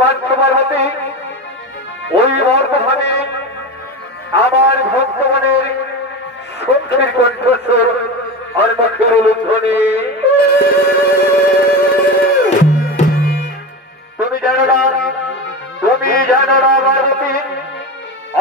পার্বতী ওই বর্তমানে আমার ভক্তগণের শঙ্খের কণ্ঠস্বর আর মুখের ধ্বনি তুমি জানো না পার্বতী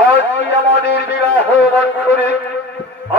আজ আমাদের বিবাহ বৎসরে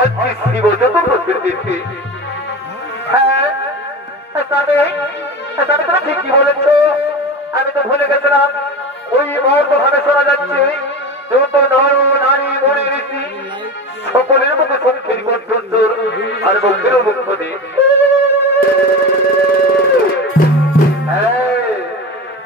আজ শিব চতুর্দশীর তিথি। হ্যাঁ তুমি ঠিকই বলেছ, আমি তো ভুলে গেছিলাম। ওই বর্তমানে শোনা যাচ্ছে যত নর নারী মনে ঋষি সকলের মধ্যে শঙ্খের কণ্ঠস্বর আর মুখের ধ্বনি।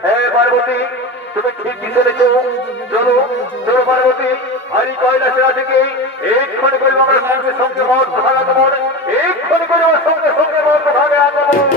হ্যাঁ পার্বতী, তুমি ঠিকই শুনেছ। চলো চলো পার্বতী, হরি কৈলাসেরা থেকে এক্ষণে করে আমরা সঙ্গে সঙ্গে মত ভাবে আগমন, এক্ষণে করে আমার সঙ্গে সঙ্গে মত ভাবে আগমন।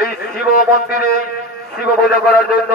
এই শিব মন্দিরে শিব পূজা করার জন্য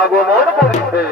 আগমন করেছে।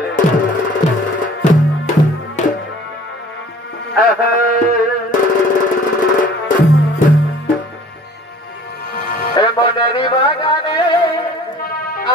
মনের বাগানে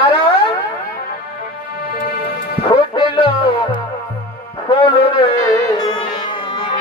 আর ফুটল ফুল রে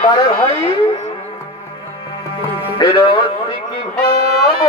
তার ভাই কি ভাব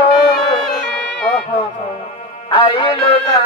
আইল না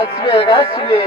আসবে আসবে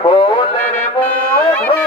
ফুলের মধু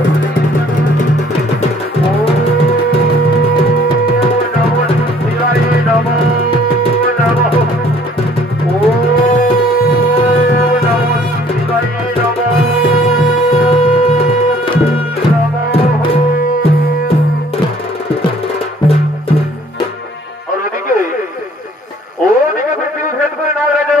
ওদিকে পৃথিবী ভেদ করে নাগরাজের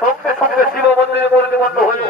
সঙ্গে সঙ্গে শিব মন্দিরে পরিণত হয়ে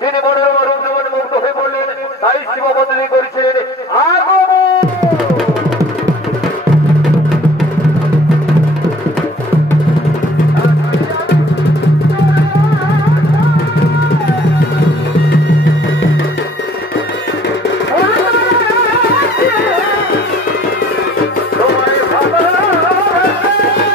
তিনি মনোরমা রূপ জীবনে মুক্ত হয়ে পড়লেন। তাই শিব মন্দিরে করেছিলেন আগমন।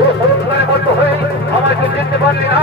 ও সংস্কারে বদ্ধ হয়ে আমায় তো চিনতে পারলি না,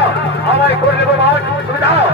আমায় করলে প্রমাণ। তুমি যাও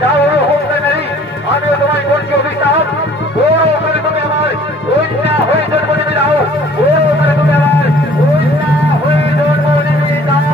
যাও, ওর হোমটা নেই, আমিও তোমায় করছি অভিশাপ। ওর ওখানে তুমি আমার কন্যা হয়ে জন্ম নেবে যাও, ওর ওখানে তুমি আমার কন্যা হয়ে জন্ম নেবে যাও।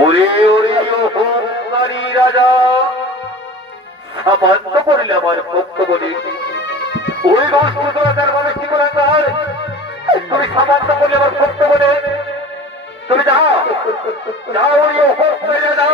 ওরে ওরে অহংকারী রাজা, সামান্য করিলে আমার পক্ষ বলি। ওই বস্তুতার মানে কি করে তুমি সামান্য করলে আমার পক্ষ বলে? তুমি যাও যাও, ওই অহংকারী রাজা,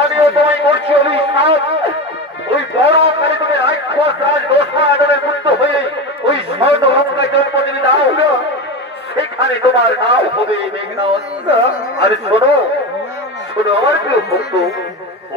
আমিও তোমায় করছি অভিশাপ। ওই বড় কালে তুমি রাক্ষস রাজ দোষা আদরের পুত্র হয়ে ওই স্বর্ণ লঙ্কায় জন্ম নিয়ে যাও, সেখানে তোমার নাম হবে মেঘনাদ। আর শোনো শোনো আমার প্রিয় ভক্ত,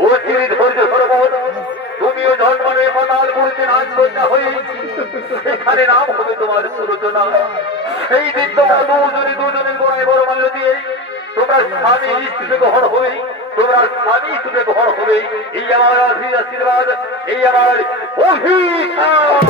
ও চিরি ধৈর্য সরবর, তুমিও জন্মানে পাতাল পুরুষে নাচকন্যা হয়ে সেখানে নাম হবে তোমার সুরচনা। সেই দিন তোমরা দুজনের গোড়ায় বড় মাল্য দিয়ে তোমরা স্বামী স্ত্রীতে গ্রহণ হবে, তোমরা স্বামী স্ত্রীতে গ্রহণ হবে। এই আমার আশীর্বাদ, এই আমার অভিশাপ।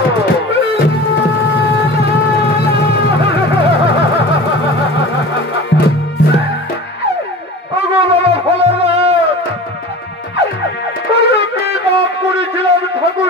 ঠাকুর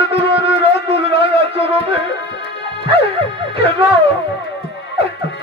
কেন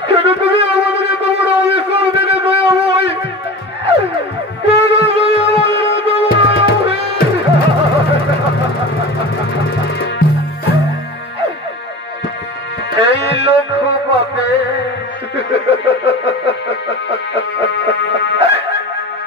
কেন তুমি আমাদের তোমার আবিষ্কার দিলে দয়াময়? কেন তুমি আমাদের তোমার এই লক্ষ্য পাবে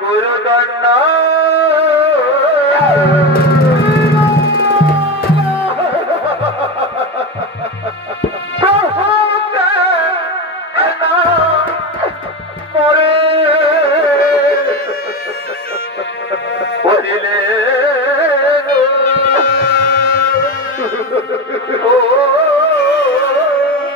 গুরুদণ্ড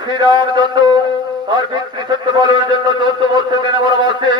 শ্রীরামচন্দ্র তার পিতৃসত্য বলার জন্য 14 বছর কেন বনবাসে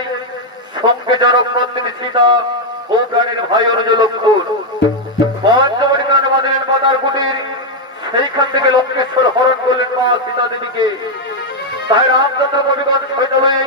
সঙ্গে জনক নন্দিনী সীতা ও প্রাণীর ভাই অনুজ লক্ষ্মণ পঞ্চমণি গান বাঁধলেন মাতার কুটির। সেইখান থেকে লঙ্কেশ্বর হরণ করলেন মা সীতা দেবীকে। তাই রামচন্দ্র কবিগঞ্জ সৈন্য হয়ে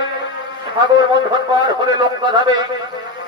সাগর মন্থন পার হলে লঙ্কা ধামে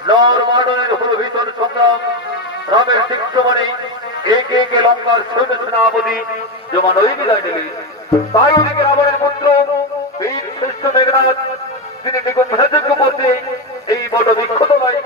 নর মাডনের হল ভীষণ সংগ্রাম। রামের শিক্ষমানে একে একে লঙ্কার সৈন্য সেনাপতি জমানই বিদায় নিলেন। তাই ওদিকে রাবণের পুত্র বীর শ্রেষ্ঠ মেঘনাদ তিনি নিকুম্ভযজ্ঞ করতে এই বড় বৃক্ষতলায়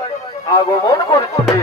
আগমন করছে।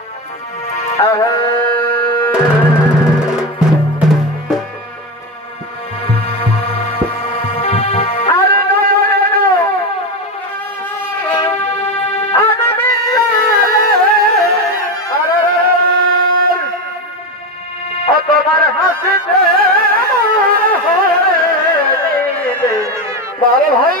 ভাই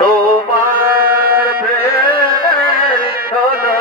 তোমার প্রেমের ছলো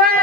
এই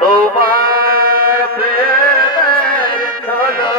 তোমার প্রেমের ছলনা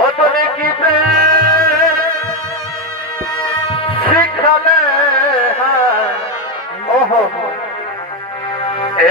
অতনে কি প্রেম শিখালে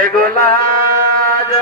এগুলা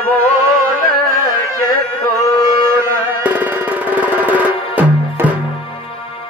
বলে কে তোরা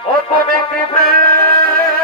ও তুমি কি প্রেম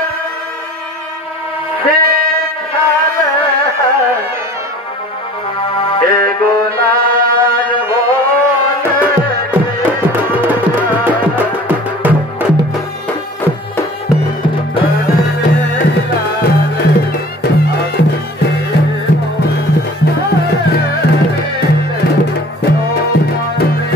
শিখালে এগুলা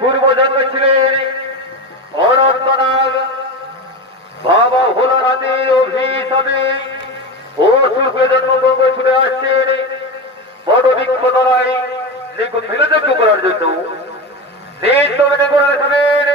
পূর্বজন্ম ছিলেন অনন্তনাগ বাবা ভোলানাথের অভিশাপে অসুরকে জন্মগ্রহণ ছুটে আসছেন বড় বৃক্ষ তলায় নিখুঁত মিলযোগ্য করার জন্য নিত্য মেনে করে রাখবেন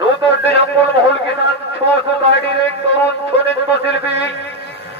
নতুন জঙ্গল মহল কিষান সোসাইটির তরুণ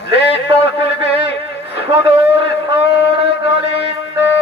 নৃত্য শিল্পী সুদর্শন কালিন্দে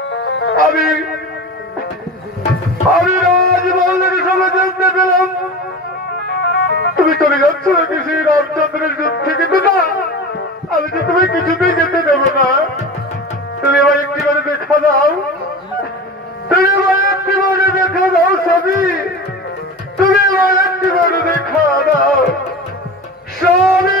স্বামী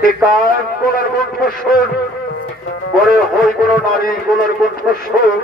কি কার কোলার কণ্ঠস্বর বড় হই কোন নারী কোলার কণ্ঠস্বর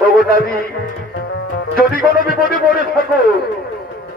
তবু নারী যদি কোনো বিপদে পড়ে থাকো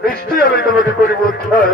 নিশ্চয়ই আমি তোমাকে করি উদ্ধার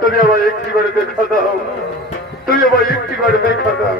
তুমি আমার একটিবারে দেখা দাও তুই আমার একটিবারে দেখা দাও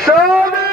স্বামী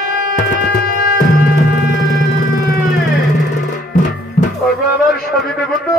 আমার স্বামী দেবতা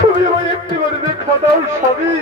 তুমি আমার একটিবারে দেখা দাও স্বামী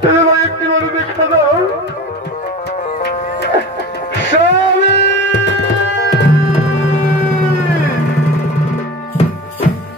তুমি আমার একটিবারে দেখা দাও স্বামী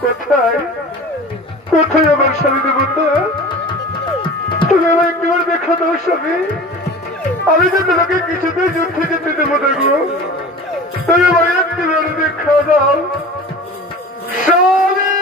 কোথায় কোথায় আমার স্বামী দেবতা তুমি আমার একটিবার দেখা দাও স্বামী আমি যে তোমাকে কিছুতেই যুদ্ধে যেতে দেবো দেখো তুমি আমার একটিবার দেখা দাও স্বামী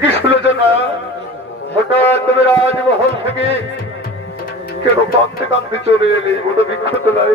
কি শুনেছ না হঠাৎ তুমি রাজমহল থেকে কেন কাঁদতে কাঁদতে চলে এলি ওটা বিক্ষত নাই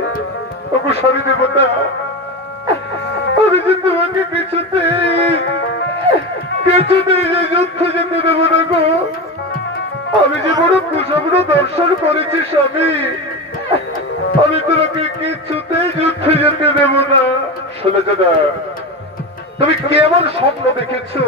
ওকে স্বামী দেবতা আমি যে তোমাকে কিছুতেই যে যুদ্ধ যেতে দেবো না গো আমি যে বড় কুসম্র দর্শন করেছি স্বামী আমি তোমাকে কিছুতেই যুদ্ধে যেতে দেবো না শুনেছ না তুমি কেমন স্বপ্ন দেখেছো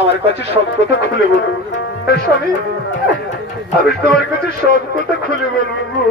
আমার কাছে সব কথা খুলে বলো স্বামী আমি তোমার কাছে সব কথা খুলে বলবো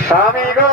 স্বামী গো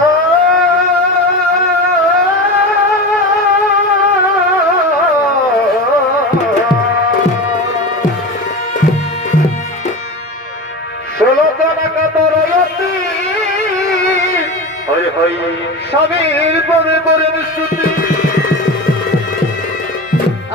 স্বামীর পরে পরে শ্রুতি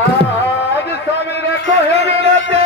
আজ স্বামীর কহে বেড়াতে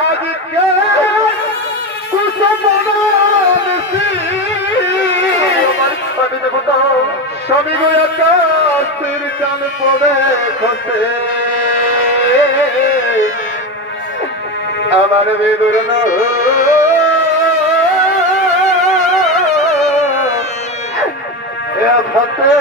আজ স্বামী গো আকাশের চান পড়ে খসে আমার বেদনা ভাতে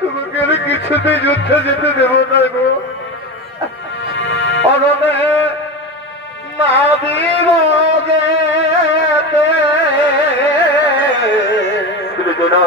তোমাকে কিছুতে যুদ্ধে যেতে দেব না গো অননে না দিব যেতে না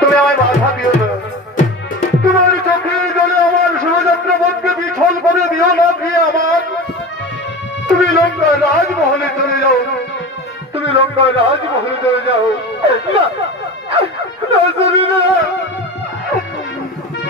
তুমি আমায় বাধা দিও না তোমার চোখের জলে আমার শোভাযাত্রা পথকে বিফল করে দিও না দিয়ে আমার তুমি লঙ্কায় রাজমহলে চলে যাও তুমি লঙ্কায় রাজমহলে চলে যাও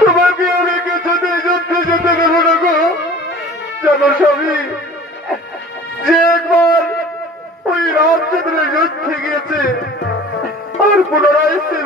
তোমাকে আমি কিছুতে যুদ্ধে যেতে দেবো না গো জানো স্বামী যে একবার ওই রামচন্দ্রের যুদ্ধে গিয়েছে আর পুনরায় সে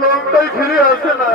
লঙ্কায় ফিরে আসে না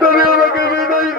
তবে আমাকে বিদায়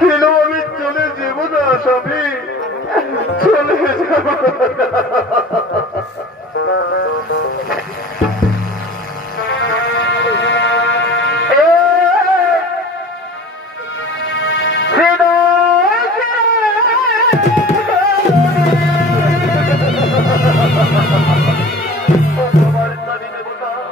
কেন আমি চলে যাব না স্বামী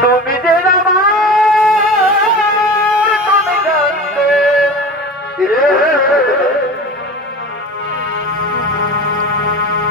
তুমি যে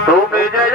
তুমি যে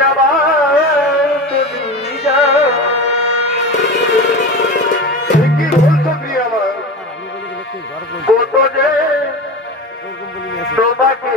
কি বলছো কি আমার কত যে তোমাকে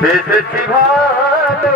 বেঁচেছি ভালো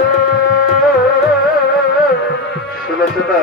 শুনেছ না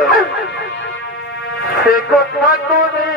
সে কথা তুমি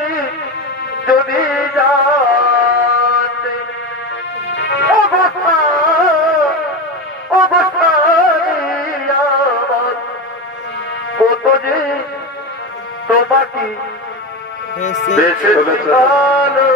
যদি জানতে অবস্থা আমার কত যে তোমাকে বেঁচেছি ভালো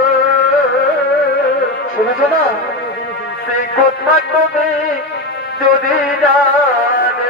শুনেছ না সে কথা তুমি যদি জানে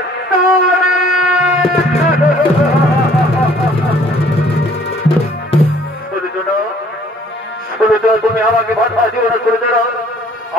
তুমি আমাকে বাধা দিও না শুনেছ না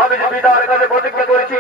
আমি যে পিতার কাছে প্রতিজ্ঞা করেছি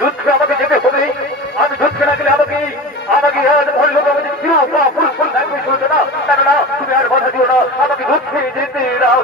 যুদ্ধে আমাকে যেতে হবে আমি যুদ্ধে না গেলে আমাকে ভল্লোক আমাকে ফুল থাকবে শুনেছ না কেননা তুমি আর বাধা দিও না আমাকে যুদ্ধে যেতে দাও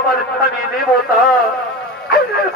আমার স্বামী দেবতা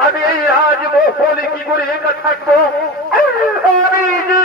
আমি এই রাজমহলে কি করে একা থাকবো আমি যে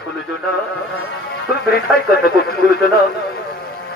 শুনেছ না তুমি বৃথাই কান্না করছি শুনেছ না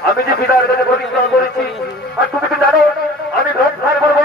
আমি যে পিতার কাছে প্রতিজ্ঞা করেছি আর তুমি কি জানো আমি সংসার করবো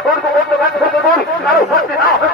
স্বর্গ অন্ধকার থেকে বল কারো হচ্ছে না হবে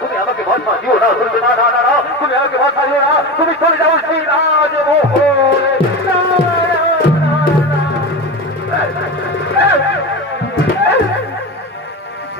তুমি আমাকে ভাষা দিও না শুনবে না না না তুমি আমাকে ভাষা দিও না তুমি চলে যাও সেই রাজমহলে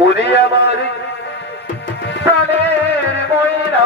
উনি আমার প্রাণের ময়না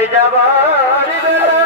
এই যাবার বেলা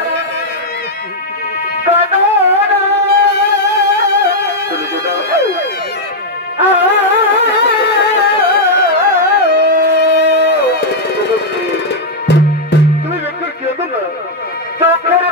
কাঁদনা তুমি ব্যক্তি কেঁদো না চোখের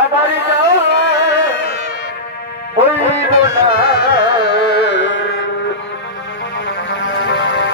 আমার হইব না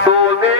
তুমি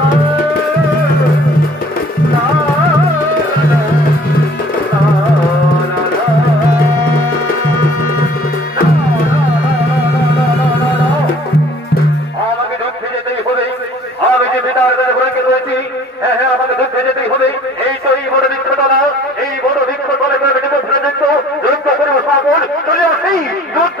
এই তো এই বড় বৃক্ষতলা, এই বড় বৃক্ষতলে পর্যন্ত যুদ্ধ করব সকল চলে আসি যুদ্ধ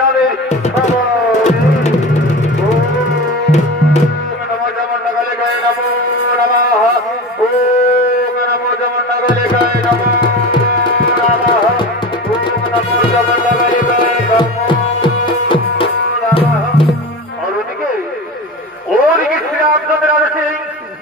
রামের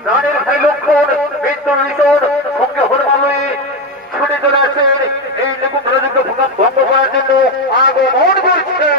রানের ভাই লক্ষণ মৃত্যুর নিচর সঙ্গে হনুমানই ছুটে চলে আসেন এই নিকুঞ্জ যুদ্ধ ভঙ্গ করার জন্য আগমন করছে।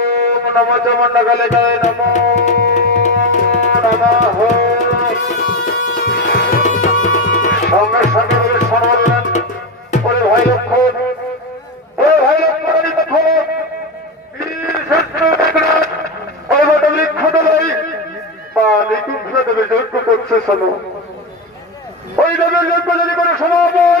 ওই দেবের যজ্ঞ যদি করে সমাপন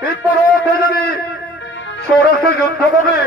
বিপ্লবে যদি সরসে যুদ্ধ করে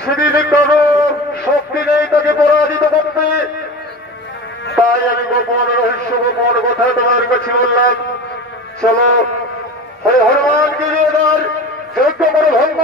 সেদিন কোন শক্তি নেই তাকে পরাজিত করতে। তাই আমি গোপন রহস্য গোপন কথা তোমার কাছে বললাম, চলো হরে হনুমানকে দিয়ে তার যজ্ঞ করে ভঙ্গ,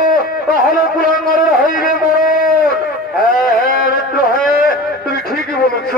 তাহলে কুলাঙ্গারের হইবে মরণ। হ্যাঁ হ্যাঁ মিত্র, হ্যাঁ তুমি ঠিকই বলেছ।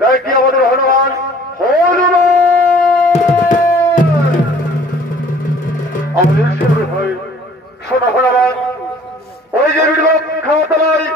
তাই কি আমাদের হনুমান আমাদের শুরু হয় শোনো হনুমান, ওই যে বৃক্ষতলায়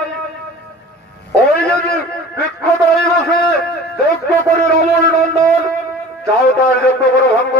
ওই যে বৃক্ষতলায় বসে যজ্ঞ করে রাবণ নন্দন, যাও তার যজ্ঞ করে ভঙ্গ,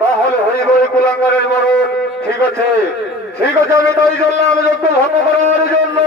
তাহলে হইব ওই কুলাঙ্গারের মরণ। ঠিক আছে ঠিক আছে, আমি তাই চললাম যজ্ঞ ভঙ্গ করার জন্য।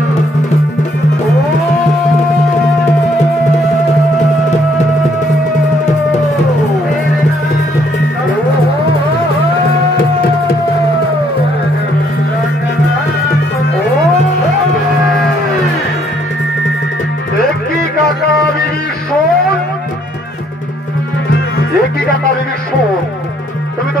তুমি তো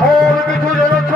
সব কিছু জেনেছ,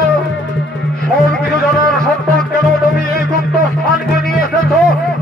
সব কিছু জানার সত্ত্বেও কেন তুমি এই গুপ্ত স্থানকে নিয়ে এসেছ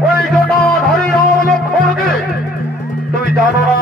ওই জটাধারী লক্ষণকে? তুমি জানো না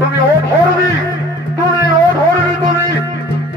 তুমি অধর্মী, তুমি অধর্মী, তুমি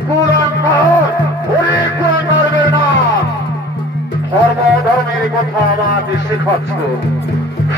কুলাঙ্গার, ওরে কুলাঙ্গারের না। ধর্ম ধর্মের কথা আমাকে শেখাচ্ছ?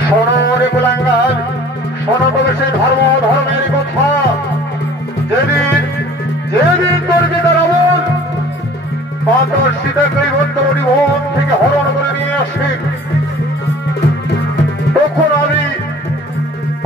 শোনো রে কুলাঙ্গার, শোনো তবে সে ধর্ম ধর্মের কথা। যেদিন যেদিন তোর পিতা রাবণ মাতা সীতাকে বন্ধবনী বন থেকে হরণ করে নিয়ে আসে, তখন আমি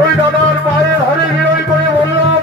ওই দাদার পায়ে ধরে বিনয় করে বললাম,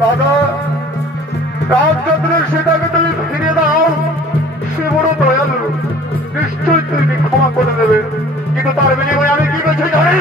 দাদা রামচন্দ্রের সীতাকে তুমি ফিরে দাও, সে বড় দয়ালু, নিশ্চয়ই তুমি ক্ষমা করে দেবে। কিন্তু তার বিনিময়ে আমি কি করছি জানি?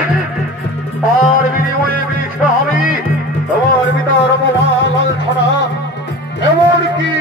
তার বিনিময়ে বৃক্ষ হবে তোমার পিতার অপমান লাঞ্ছনা, এমনকি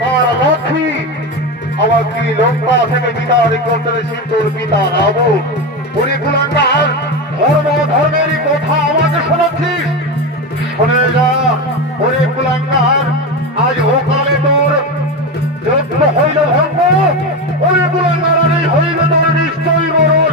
তার লাঠি আমাকে লঙ্কা থেকে বিতাড়িত করতে সিন্ধুর পিতা রাবণ। উনি কুলাঙ্গার, ধর্ম ধর্মেরই কথা আমাকে শোনাচ্ছিস? শুনে যা ওরে কুলাঙ্গার, আজ ভোকালে তোর যত্ন হইল ভঙ্গ, ওরে কুলাঙ্গার আর এই হইল তোর নিশ্চয়ই মরণ।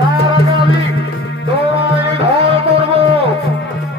তার আগে আমি তোমায় নিধন করবো,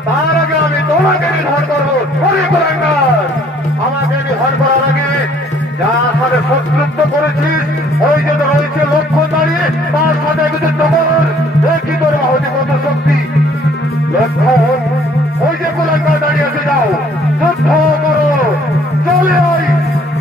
তার আগে আমি তোমাকে নিধন করবো। ওরে কুলাঙ্গার, আমাকে নিধন করার আগে যার সাথে শত্রুত্ব করেছিস, ওই যে রয়েছে লক্ষ্য দাঁড়িয়ে, তার সাথে যুদ্ধ কর। দেখি তোর হতে কত শক্তি। লক্ষণ, ওই যে কুলাঙ্গার দাঁড়িয়ে আছে, যাও যুদ্ধ করো। চলে আই,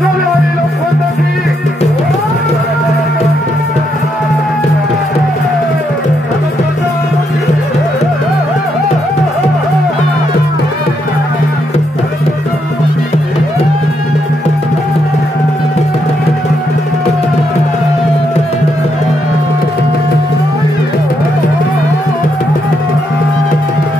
চলে আই লক্ষণ দেখি।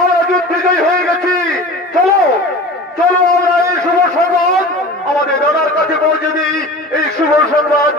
আমরা যুদ্ধে জয়ী হয়ে গেছি। চলো চলো, আমরা এই শুভ সংবাদ আমাদের দাদার কাছে পৌঁছে দিই। এই শুভ সংবাদ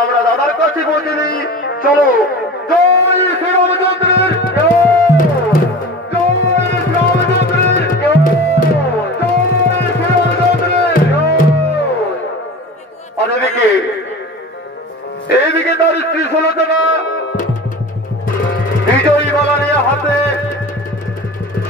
আমরা দাদার কাছে পৌঁছে দিই। চলো, জয় শ্রীরামচন্দ্রের, এইদিকে তার স্ত্রী সুলোচনা বিজয়ী মালা নিয়ে হাতে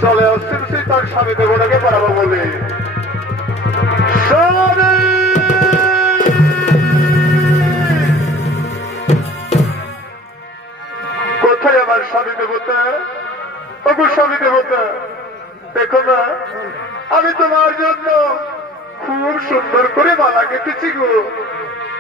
চলে আসছেন সেই তার স্বামী দেবতাকে পারাবো বলে। কোথায় আমার স্বামী দেবতা? ওগো স্বামী দেবতা, দেখো না, আমি তোমার জন্য খুব সুন্দর করে মালা কেটেছি গো।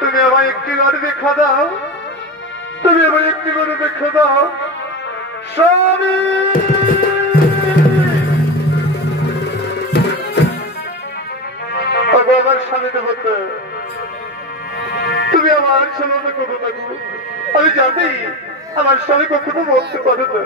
তুমি আমায় একটি বারে দেখা দাও, তুমি আমায় একটি বারে দেখা দাও স্বামী। আমার স্বামী দেবতা, তুমি আমার স্বামী কখনো থাকো। আমি জানি আমার স্বামী কখনো বলতে পারে না,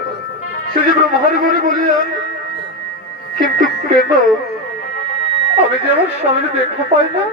সে যে ব্রহ্মার বলে বলিয়া, কিন্তু কেন আমি যে আমার স্বামীর দেখা পাই না?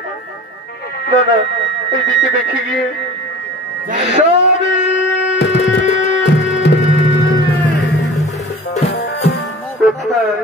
না না, এইদিকে দেখে গিয়ে স্বামী কোথায়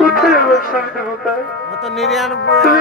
কোথায় আমার স্বামী দেবতা? তুমি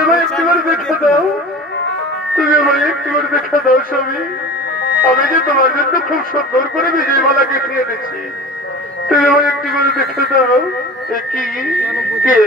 আমায় একটিবার দেখা দাও, তুমি আমায় একটিবার দেখা দাও স্বামী। আমি যে তোমার জন্য খুব সুন্দর করে বিজয়মালা কেটে এনেছি, তুমি আমায় একটিবার দেখা দাও। কি কে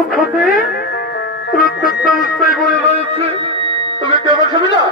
ওখানে প্রত্যেকটা অবস্থায় বলে রয়েছে? তুমি কি আমার স্বামী না?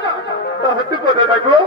তাহাতে পদে থাকলো,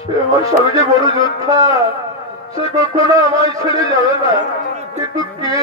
সে আমার স্বামী যে বড় যোদ্ধা, সে কখনো আমায় ছেড়ে যাবে না। কিন্তু কে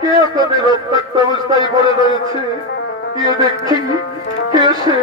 কে ওখানে রক্তাক্ত অবস্থায় পড়ে রয়েছে? কে দেখছি, কে সে?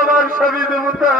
আমার স্বামী দেবতা,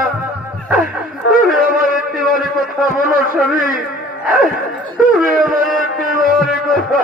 তুমি আমার একটিবারে কথা বলো স্বামী, তুমি আমার একটিবারে কথা।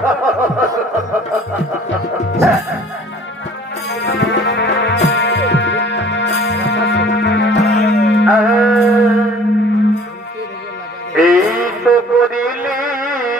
এই তো করিলি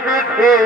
বিধি,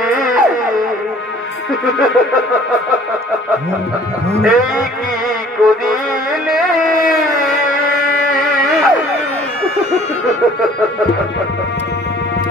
এই কি করিলে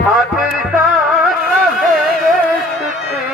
হাতের তালা ভেঙে ছুটি